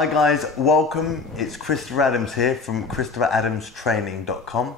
Hi guys, welcome. It's Christopher Adams here from ChristopherAdamstraining.com,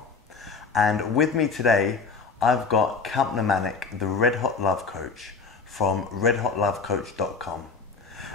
and with me today I've got Kalpna, the Red Hot Love Coach from redhotlovecoach.com.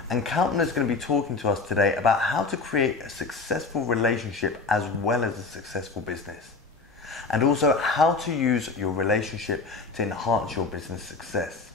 And Kalpna is going to be talking to us today about how to create a successful relationship as well as a successful business, and also how to use your relationship to enhance your business success.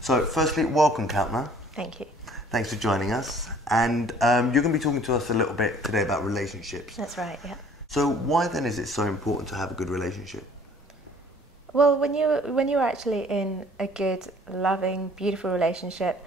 So firstly, welcome Kalpna. Thank you. Thanks for joining us. And you're going to be talking to us a little bit today about relationships. That's right, yeah. So why then is it so important to have a good relationship? Well, when you're actually in a good, loving, beautiful relationship,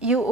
you will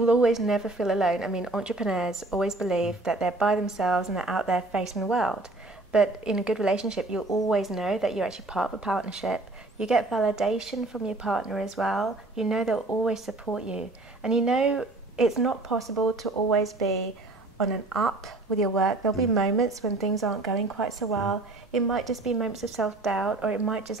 always never feel alone. I mean, entrepreneurs always believe that they're by themselves and they're out there facing the world. But in a good relationship, you'll always know that you're actually part of a partnership. You get validation from your partner as well. You know they'll always support you. And you know it's not possible to always be on an up with your work. There'll be moments when things aren't going quite so well. It might just be moments of self-doubt, or it might just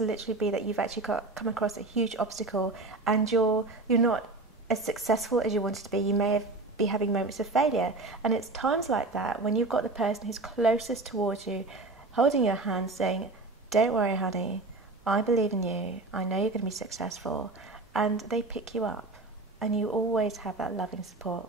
literally be that you've actually come across a huge obstacle and you're not as successful as you wanted to be. You may be having moments of failure. And it's times like that when you've got the person who's closest towards you holding your hand saying, "Don't worry, honey, I believe in you. I know you're going to be successful." And they pick you up. And you always have that loving support.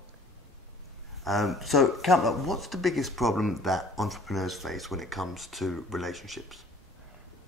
So, Kalpna, what's the biggest problem that entrepreneurs face when it comes to relationships?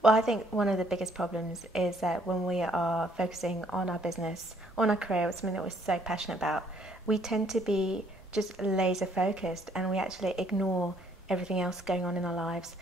Well, I think one of the biggest problems is that when we are focusing on our business, on our career, something that we're so passionate about, we tend to be just laser focused and we actually ignore everything else going on in our lives,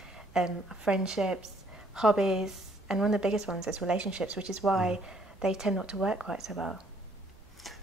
friendships, hobbies, and one of the biggest ones is relationships, which is why they tend not to work quite so well.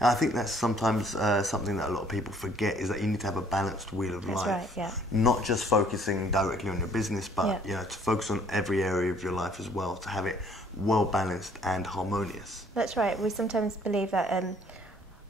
And I think that's sometimes something that a lot of people forget, is that you need to have a balanced wheel of life. That's right, yeah. Not just focusing directly on your business, but Yeah. to focus on every area of your life as well, to have it well balanced and harmonious. That's right. We sometimes believe that,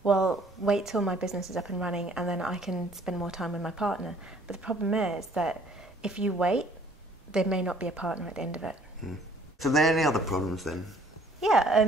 well, wait till my business is up and running and then I can spend more time with my partner. But the problem is that if you wait, there may not be a partner at the end of it. So are there any other problems then? Yeah,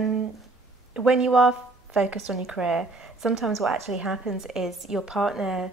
when you are focused on your career, sometimes what actually happens is your partner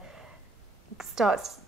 starts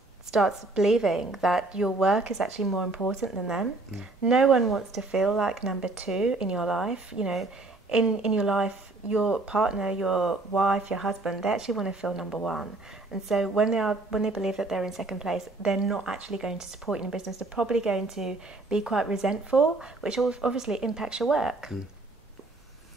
believing that your work is actually more important than them. No one wants to feel like number two in your life. You know, in your life, your partner, your wife, your husband, they actually want to feel number one. And so when they believe that they're in second place, they're not actually going to support you in business. They're probably going to be quite resentful, which obviously impacts your work.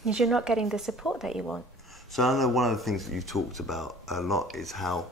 Because you're not getting the support that you want. So I know one of the things that you've talked about a lot is how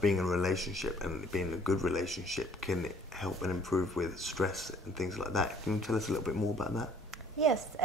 being in a relationship and being in a good relationship can help and improve with stress and things like that. Can you tell us a little bit more about that? Yes,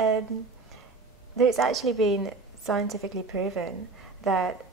it's actually been scientifically proven that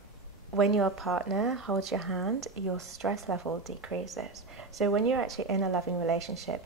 when your partner holds your hand, your stress level decreases. So when you're actually in a loving relationship,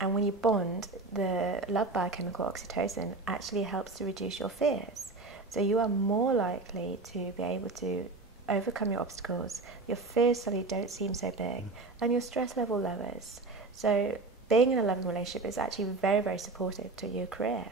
and when you bond, the love biochemical oxytocin actually helps to reduce your fears. So you are more likely to be able to overcome your obstacles. Your fears suddenly don't seem so big, and your stress level lowers. So being in a loving relationship is actually very, very supportive to your career.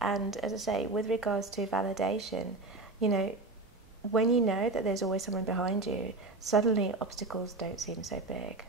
And as I say, with regards to validation, you know, when you know that there's always someone behind you, suddenly obstacles don't seem so big.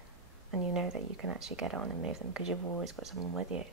And you know that you can actually get on and move them because you've always got someone with you.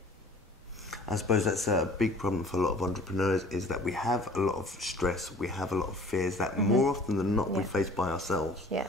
I suppose that's a big problem for a lot of entrepreneurs, is that we have a lot of stress, we have a lot of fears that more often than not we face by ourselves. Yeah.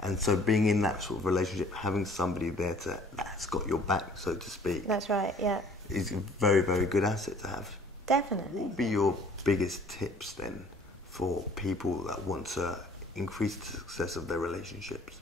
And so being in that sort of relationship, having somebody there that's got your back, so to speak. That's right, yeah. Is a very, very good asset to have. Definitely. What would be your biggest tips then for people that want to increase the success of their relationships?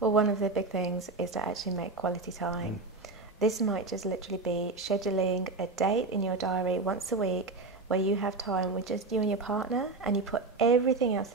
Well, one of the big things is to actually make quality time. This might just literally be scheduling a date in your diary once a week where you have time with just you and your partner, and you put everything else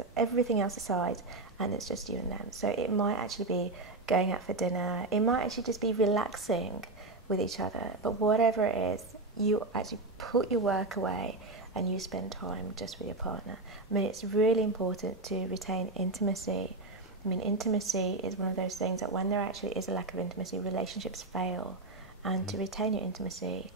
aside, and it's just you and them. So it might actually be going out for dinner. It might actually just be relaxing with each other. But whatever it is, you actually put your work away and you spend time just with your partner. I mean, it's really important to retain intimacy. I mean, intimacy is one of those things that when there actually is a lack of intimacy, relationships fail. And to retain your intimacy,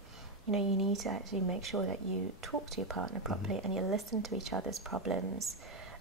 you know, you need to actually make sure that you talk to your partner properly and you listen to each other's problems.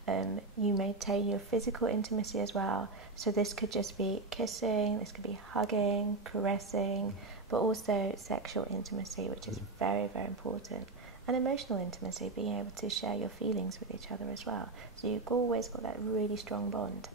You maintain your physical intimacy as well. So this could just be kissing, this could be hugging, caressing, but also sexual intimacy, which is very, very important. And emotional intimacy, being able to share your feelings with each other as well. So you've always got that really strong bond.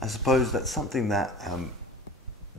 I suppose that's something that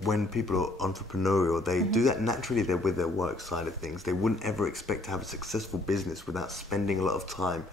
when people are entrepreneurial, they do that naturally. They're with their work side of things. They wouldn't ever expect to have a successful business without spending a lot of time,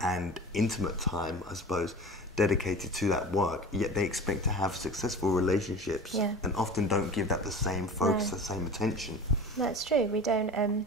and intimate time, I suppose, dedicated to that work. Yet they expect to have successful relationships, and often don't give that the same focus, the same attention. That's true. We don't.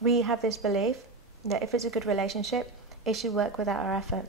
We have this belief that if it's a good relationship, it should work without our effort.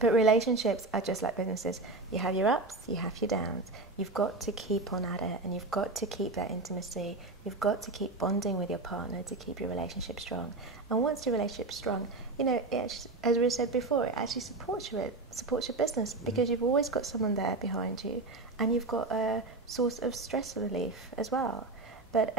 But relationships are just like businesses. You have your ups, you have your downs. You've got to keep on at it, and you've got to keep that intimacy. You've got to keep bonding with your partner to keep your relationship strong. And once your relationship's strong, as we said before, it actually supports your business, because you've always got someone there behind you, and you've got a source of stress relief as well. But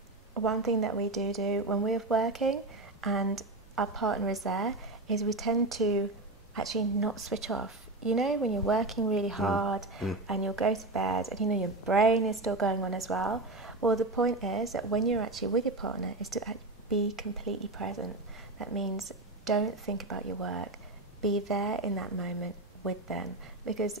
one thing that we do when we're working and our partner is there is we tend to actually not switch off. When you're working really hard and you'll go to bed and your brain is still going on as well. Well, the point is that when you're actually with your partner is to be completely present. That means don't think about your work. Be there in that moment with them, because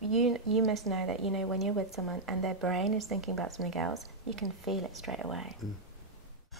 you must know that when you're with someone and their brain is thinking about something else, you can feel it straight away.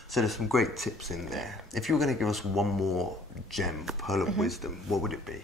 So there's some great tips in there. If you were going to give us one more gem, pearl of wisdom, what would it be?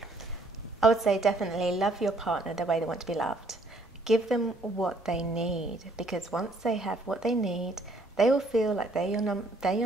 I would say definitely love your partner the way they want to be loved. Give them what they need, because once they have what they need, they will feel like they're your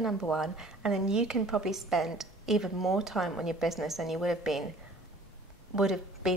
number one, and then you can probably spend even more time on your business than you would have been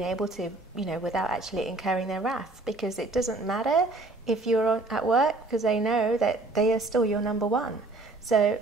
able to, without actually incurring their wrath. Because it doesn't matter if you're at work, because they know that they are still your number one. So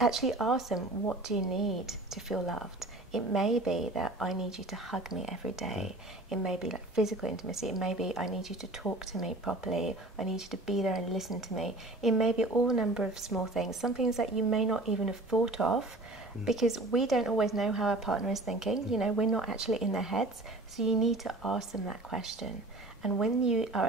actually ask them, what do you need to feel loved? It may be that I need you to hug me every day. It may be like physical intimacy. It may be I need you to talk to me properly. I need you to be there and listen to me. It may be all number of small things, some things that you may not even have thought of, because we don't always know how our partner is thinking. We're not actually in their heads. So you need to ask them that question. And when you are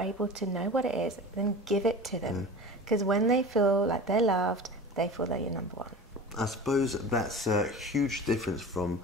able to know what it is, then give it to them. Because when they feel like they're loved, they feel they're your number one. I suppose that's a huge difference from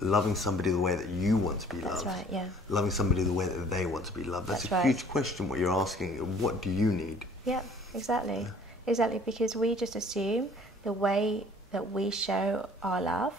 loving somebody the way that you want to be loved. That's right, yeah. Loving somebody the way that they want to be loved. That's a right. huge question what you're asking. What do you need? Yeah, exactly. Yeah. Exactly, because we just assume the way that we show our love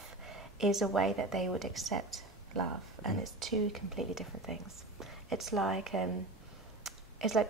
is a way that they would accept love. And it's two completely different things. It's like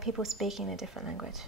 people speaking a different language.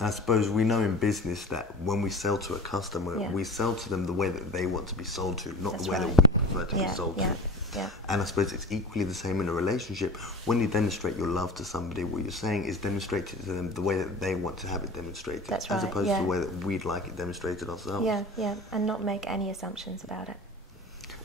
I suppose we know in business that when we sell to a customer, we sell to them the way that they want to be sold to, not the way that we prefer to be sold to. Yeah. And I suppose it's equally the same in a relationship. When you demonstrate your love to somebody, what you're saying is demonstrate it to them the way that they want to have it demonstrated, That's right, as opposed to the way that we'd like it demonstrated ourselves. Yeah, and not make any assumptions about it.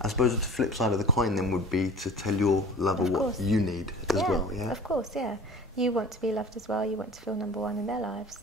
I suppose the flip side of the coin then would be to tell your lover what you need as well. Yeah, of course, yeah. You want to be loved as well. You want to feel number one in their lives.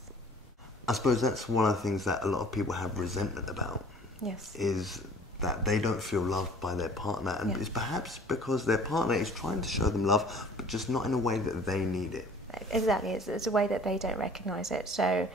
I suppose that's one of the things that a lot of people have resentment about. Yes. Is that they don't feel loved by their partner, and it's perhaps because their partner is trying to show them love, but just not in a way that they need it. Exactly, it's a way that they don't recognise it. So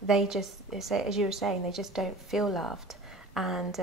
they just, as you were saying, they just don't feel loved, and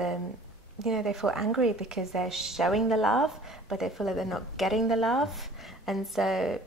they feel angry because they're showing the love, but they feel like they're not getting the love, and so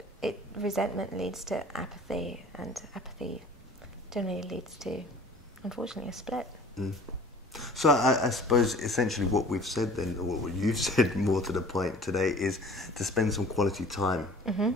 resentment leads to apathy, and apathy generally leads to, unfortunately, a split. So I suppose essentially what we've said then, or what you've said more to the point today, is to spend some quality time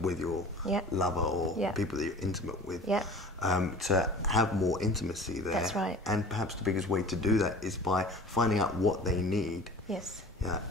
with your lover or people that you're intimate with, to have more intimacy there. That's right. And perhaps the biggest way to do that is by finding out what they need,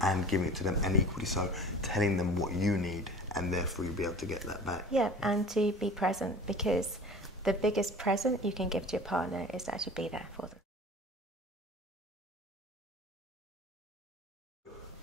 and giving it to them, and equally so telling them what you need, and therefore you'll be able to get that back. Yeah, and to be present, because the biggest present you can give to your partner is to actually be there for them.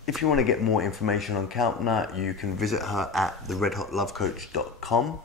If you want to get more information on Kalpna, you can visit her at theredhotlovecoach.com,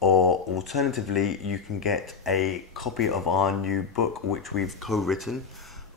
or alternatively, you can get a copy of our new book, which we've co-written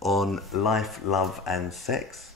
on life, love and sex,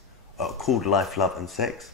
called Life, Love and Sex.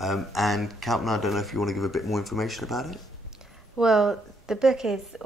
And Kalpna, I don't know if you want to give a bit more information about it? Well, the book is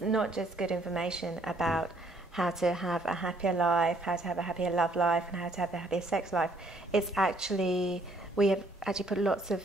not just good information about how to have a happier life, how to have a happier love life, and how to have a happier sex life. It's actually, we have actually put lots of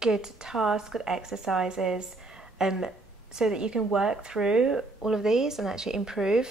good tasks, good exercises, so that you can work through all of these and actually improve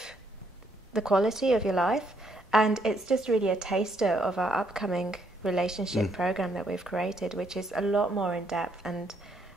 the quality of your life. And it's just really a taster of our upcoming relationship program that we've created, which is a lot more in depth. And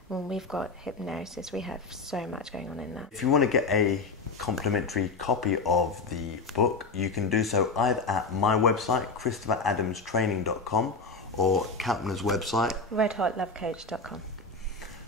when we've got hypnosis, we have so much going on in that. If you want to get a complimentary copy of the book, you can do so either at my website, ChristopherAdamsTraining.com, or Kalpna's website, redhotlovecoach.com.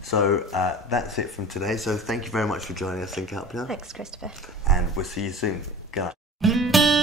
So that's it from today. So thank you very much for joining us in Kalpna. Thanks, Christopher. And we'll see you soon. Good night.